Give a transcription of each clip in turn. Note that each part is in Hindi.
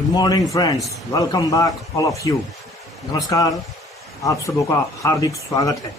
Good morning friends, welcome back all of you. नमस्कार, आप सबों का हार्दिक स्वागत है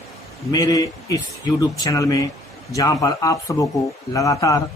मेरे इस YouTube चैनल में, जहां पर आप सबों को लगातार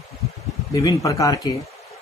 विभिन्न प्रकार के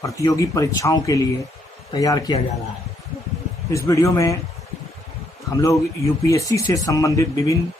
प्रतियोगी परीक्षाओं के लिए तैयार किया जा रहा है। इस वीडियो में हम लोग यूपीएससी से संबंधित विभिन्न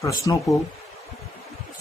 प्रश्नों को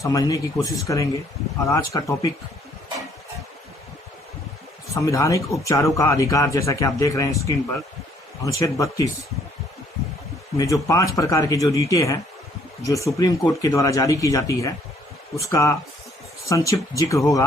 समझने की कोशिश करेंगे और आज का टॉपिक संवैधानिक उपचारों का अधिकार, जैसा कि आप देख रहे हैं स्क्रीन पर, अनुच्छेद 32 में जो 5 प्रकार की जो रीटें हैं जो सुप्रीम कोर्ट के द्वारा जारी की जाती है, उसका संक्षिप्त जिक्र होगा।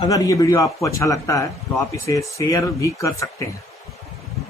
अगर ये वीडियो आपको अच्छा लगता है तो आप इसे शेयर भी कर सकते हैं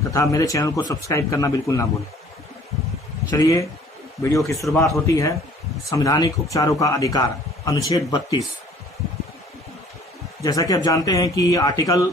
तथा मेरे चैनल को सब्सक्राइब करना बिल्कुल ना भूलें। चलिए, वीडियो की शुरुआत होती है। संवैधानिक उपचारों का अधिकार, अनुच्छेद 32। जैसा कि आप जानते हैं कि आर्टिकल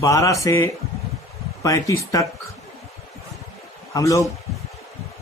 12 से 35 तक हम लोग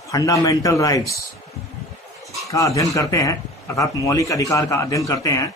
फंडामेंटल राइट्स का अध्ययन करते हैं, अर्थात मौलिक अधिकार का अध्ययन करते हैं।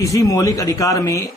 इसी मौलिक अधिकार में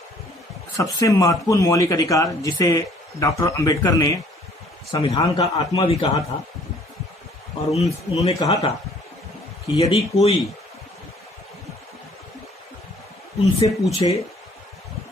सबसे महत्वपूर्ण मौलिक अधिकार, जिसे डॉक्टर अंबेडकर ने संविधान का आत्मा भी कहा था, और उन्होंने कहा था कि यदि कोई उनसे पूछे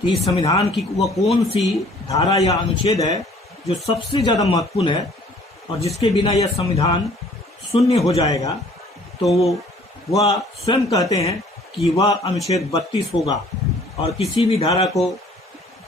कि संविधान की वह कौन सी धारा या अनुच्छेद है जो सबसे ज्यादा महत्वपूर्ण है और जिसके बिना यह संविधान शून्य हो जाएगा, तो वह स्वयं कहते हैं कि वह अनुच्छेद 32 होगा और किसी भी धारा को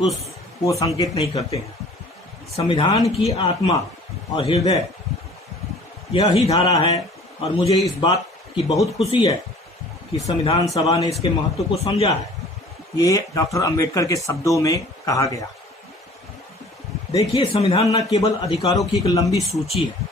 उसको संकेत नहीं करते हैं। संविधान की आत्मा और हृदय यही धारा है, और मुझे इस बात की बहुत खुशी है कि संविधान सभा ने इसके महत्व को समझा है। ये डॉक्टर अंबेडकर के शब्दों में कहा गया। देखिए, संविधान न केवल अधिकारों की एक लंबी सूची है,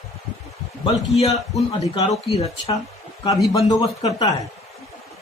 बल्कि यह उन अधिकारों की रक्षा का भी बंदोबस्त करता है।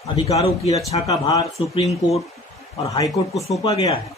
अधिकारों की रक्षा का भार सुप्रीम कोर्ट और हाई कोर्ट को सौंपा गया है।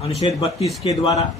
अनुच्छेद 32 के द्वारा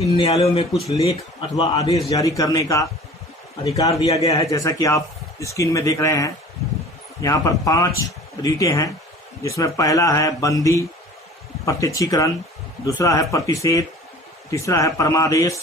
इन न्यायालयों में कुछ लेख अथवा आदेश जारी करने का अधिकार दिया गया है। जैसा कि आप स्क्रीन में देख रहे हैं, यहाँ पर 5 रीटें हैं, जिसमें पहला है बंदी प्रत्यक्षीकरण, दूसरा है प्रतिषेध, तीसरा है परमादेश,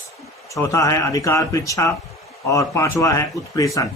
चौथा है अधिकार परीक्षा और 5वां है उत्प्रेषण।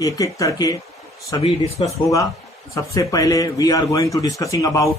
एक एक करके सभी डिस्कस होगा। सबसे पहले we are going to discussing about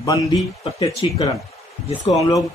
बंदी प्रत्यक्षीकरण, जिसको हम लोग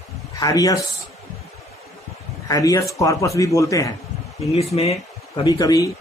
हैबियस कॉर्पस भी बोलते हैं। इंग्लिश में कभी कभी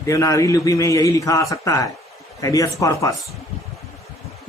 देवनागरी लिपि में यही लिखा आ सकता है, हैबियस कॉर्पस,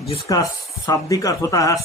जिसका शाब्दिक अर्थ होता है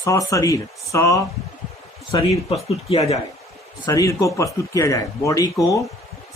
शरीर प्रस्तुत किया जाए, शरीर को प्रस्तुत किया जाए, बॉडी को,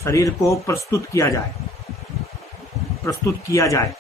शरीर को प्रस्तुत किया जाए।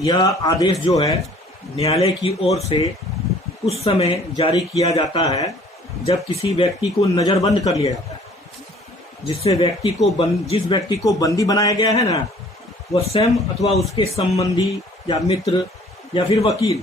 यह आदेश जो है न्यायालय की ओर से उस समय जारी किया जाता है जब किसी व्यक्ति को नजरबंद कर लिया जाता है, जिस व्यक्ति को बंदी बनाया गया है ना, वह स्वयं अथवा उसके संबंधी या मित्र या फिर वकील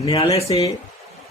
न्यायालय से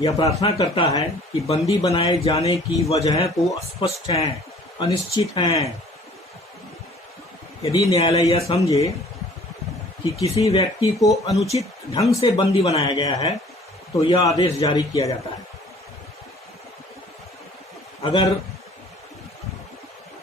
यह प्रार्थना करता है कि बंदी बनाए जाने की वजह को स्पष्ट हैं, अनिश्चित हैं। यदि न्यायालय यह समझे कि किसी व्यक्ति को अनुचित ढंग से बंदी बनाया गया है, तो यह आदेश जारी किया जाता है। अगर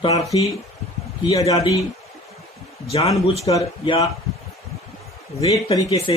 प्रार्थी की आजादी जानबूझकर या वैध तरीके से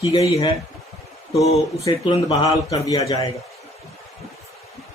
की गई है, तो उसे तुरंत बहाल कर दिया जाएगा।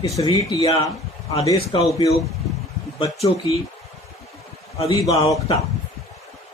इस रीट या आदेश का उपयोग बच्चों की अभिभावकता,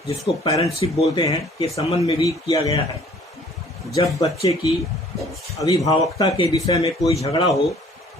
जिसको पेरेंटशिप बोलते हैं, के संबंध में भी किया गया है। जब बच्चे की अभिभावकता के विषय में कोई झगड़ा हो,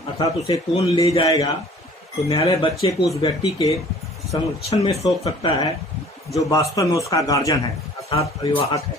अर्थात उसे कौन ले जाएगा, तो न्यायालय बच्चे को उस व्यक्ति के संरक्षण में सौंप सकता है जो वास्तव में उसका गार्जियन है, अर्थात अभिभावक है।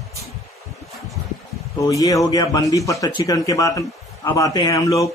तो ये हो गया बंदी प्रत्यक्षीकरण के बाद। अब आते हैं हम लोग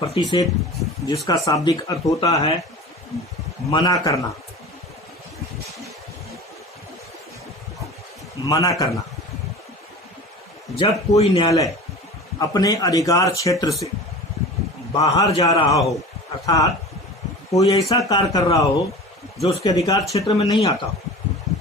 प्रतिषेध, जिसका शाब्दिक अर्थ होता है मना करना। जब कोई न्यायालय अपने अधिकार क्षेत्र से बाहर जा रहा हो, अर्थात कोई ऐसा कार्य कर रहा हो जो उसके अधिकार क्षेत्र में नहीं आता हो,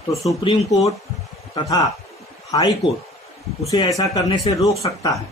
तो सुप्रीम कोर्ट तथा हाई कोर्ट उसे ऐसा करने से रोक सकता है।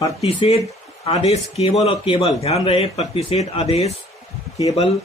प्रतिषेध आदेश केवल और केवल, ध्यान रहे, प्रतिषेध आदेश केवल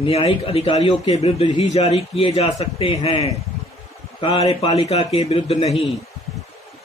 न्यायिक अधिकारियों के विरुद्ध ही जारी किए जा सकते हैं, कार्यपालिका के विरुद्ध नहीं।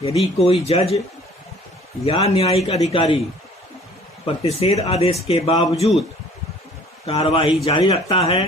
यदि कोई जज या न्यायिक अधिकारी प्रतिषेध आदेश के बावजूद कार्यवाही जारी रखता है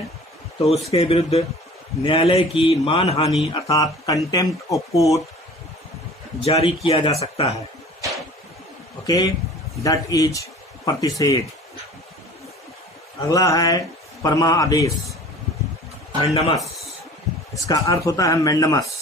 तो उसके विरुद्ध न्यायालय की मानहानि अर्थात कंटेम्प्ट ऑफ कोर्ट जारी किया जा सकता है। ओके, दैट इज प्रतिषेध। अगला है परमा आदेश, मैंडमस। इसका अर्थ होता है मैंडमस।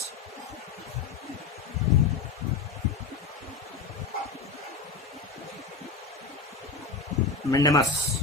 मैंडमस,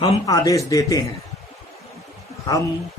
हम आदेश देते हैं, हम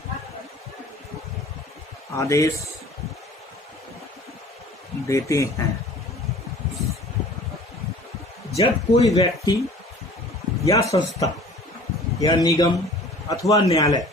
आदेश देते हैं। जब कोई व्यक्ति या संस्था या निगम अथवा न्यायालय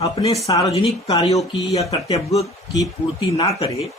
अपने सार्वजनिक कार्यों की या कर्तव्यों की पूर्ति ना करे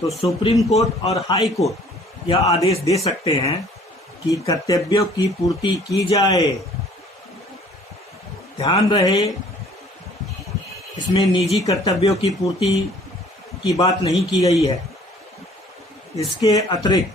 तो सुप्रीम कोर्ट और हाई कोर्ट यह आदेश दे सकते हैं कि कर्तव्यों की पूर्ति की जाए। ध्यान रहे, इसमें निजी कर्तव्यों की पूर्ति की बात नहीं की गई है। इसके अतिरिक्त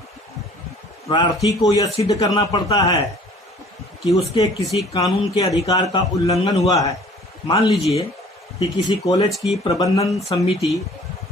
प्रार्थी को यह सिद्ध करना पड़ता है कि उसके किसी कानून के अधिकार का उल्लंघन हुआ है। मान लीजिए कि किसी कॉलेज की प्रबंधन समिति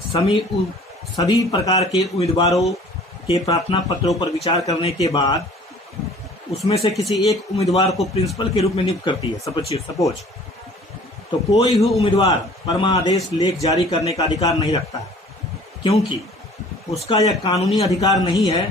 सभी प्रकार के उम्मीदवारों के प्रार्थना पत्रों पर विचार करने के बाद उसमें से किसी एक उम्मीदवार को प्रिंसिपल के रूप में नियुक्त करती है, सपोज। तो कोई भी उम्मीदवार परमादेश लेख जारी करने का अधिकार नहीं रखता है, क्योंकि उसका यह कानूनी अधिकार नहीं है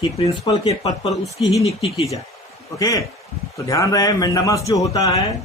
कि प्रिंसिपल के पद पर उसकी ही नियुक्ति की जाए। ओके, तो ध्यान रहे, मैंडमस जो होता है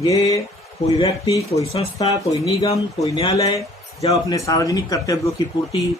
ये कोई व्यक्ति, कोई संस्था, कोई निगम, कोई न्यायालय जब अपने सार्वजनिक कर्तव्यों की पूर्ति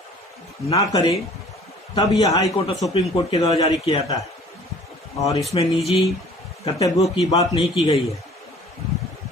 ना करे तब यह हाई कोर्ट और सुप्रीम कोर्ट के द्वारा जारी किया जाता है, और इसमें निजी कर्तव्यों की बात नहीं की गई है।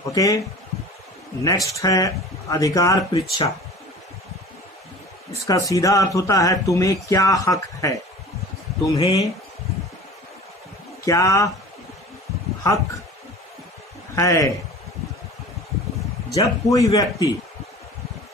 ओके, नेक्स्ट है अधिकार परीक्षा। इसका सीधा अर्थ होता है तुम्हें क्या हक है, तुम्हें क्या हक है। जब कोई व्यक्ति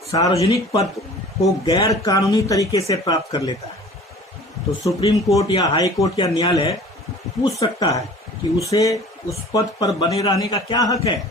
सार्वजनिक पद को गैर कानूनी तरीके से प्राप्त कर लेता है तो सुप्रीम कोर्ट या हाई कोर्ट या न्यायालय पूछ सकता है कि उसे उस पद पर बने रहने का क्या हक है।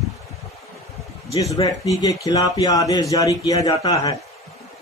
जिस व्यक्ति के खिलाफ यह आदेश जारी किया जाता है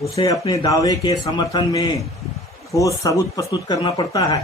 उसे अपने दावे के समर्थन में ठोस सबूत प्रस्तुत करना पड़ता है।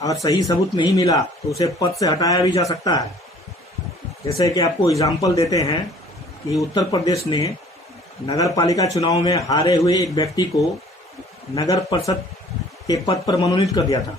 अगर सही सबूत नहीं मिला तो उसे पद से हटाया भी जा सकता है। जैसे कि आपको एग्जाम्पल देते हैं कि उत्तर प्रदेश ने नगर पालिका चुनाव में हारे हुए एक व्यक्ति को नगर परिषद के पद पर मनोनीत कर दिया था।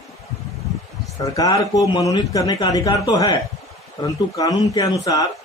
सरकार को मनोनीत करने का अधिकार तो है, परंतु कानून के अनुसार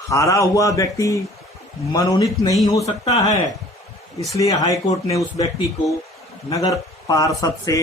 हारा हुआ व्यक्ति मनोनीत नहीं हो सकता है। इसलिए हाई कोर्ट ने उस व्यक्ति को नगर पार्षद से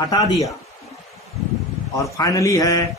हटा दिया। और फाइनली है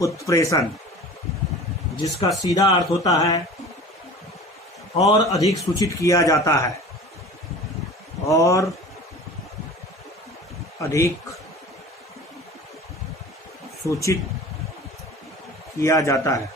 उत्प्रेषण, जिसका सीधा अर्थ होता है और अधिक सूचित किया जाता है, और अधिक सूचित किया जाता है।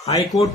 हाई कोर्ट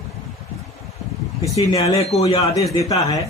किसी न्यायालय को यह आदेश देता है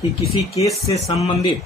कि किसी केस से संबंधित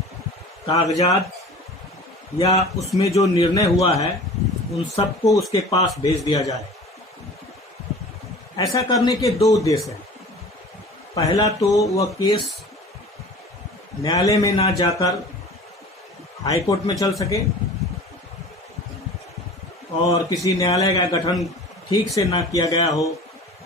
कागजात या उसमें जो निर्णय हुआ है उन सबको उसके पास भेज दिया जाए। ऐसा करने के दो उद्देश्य हैं। पहला तो वह केस न्यायालय में ना जाकर हाई कोर्ट में चल सके, और किसी न्यायालय का गठन ठीक से ना किया गया हो,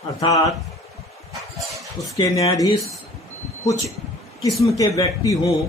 अर्थात उसके न्यायाधीश कुछ किस्म के व्यक्ति हों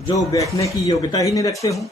जो बैठने की योग्यता ही नहीं रखते हों।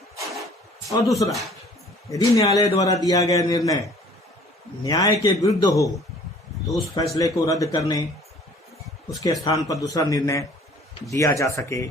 और दूसरा, यदि न्यायालय द्वारा दिया गया निर्णय न्याय के विरुद्ध हो तो उस फैसले को रद्द करने उसके स्थान पर दूसरा निर्णय दिया जा सके,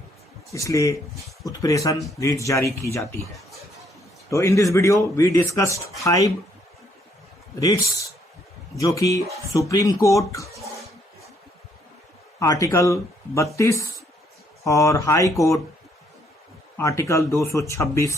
इसलिए उत्प्रेषण रीट जारी की जाती है। तो in this video we discussed 5 writs जो कि सुप्रीम कोर्ट, आर्टिकल 32 और हाई कोर्ट आर्टिकल 226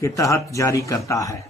के तहत जारी करता है।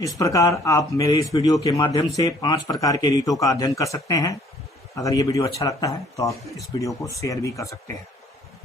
इस प्रकार आप मेरे इस वीडियो के माध्यम से 5 प्रकार के रीटों का अध्ययन कर सकते हैं। अगर ये वीडियो अच्छा लगता है तो आप इस वीडियो को शेयर भी कर सकते हैं।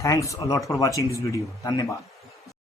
Thanks a lot for watching this video. धन्यवाद।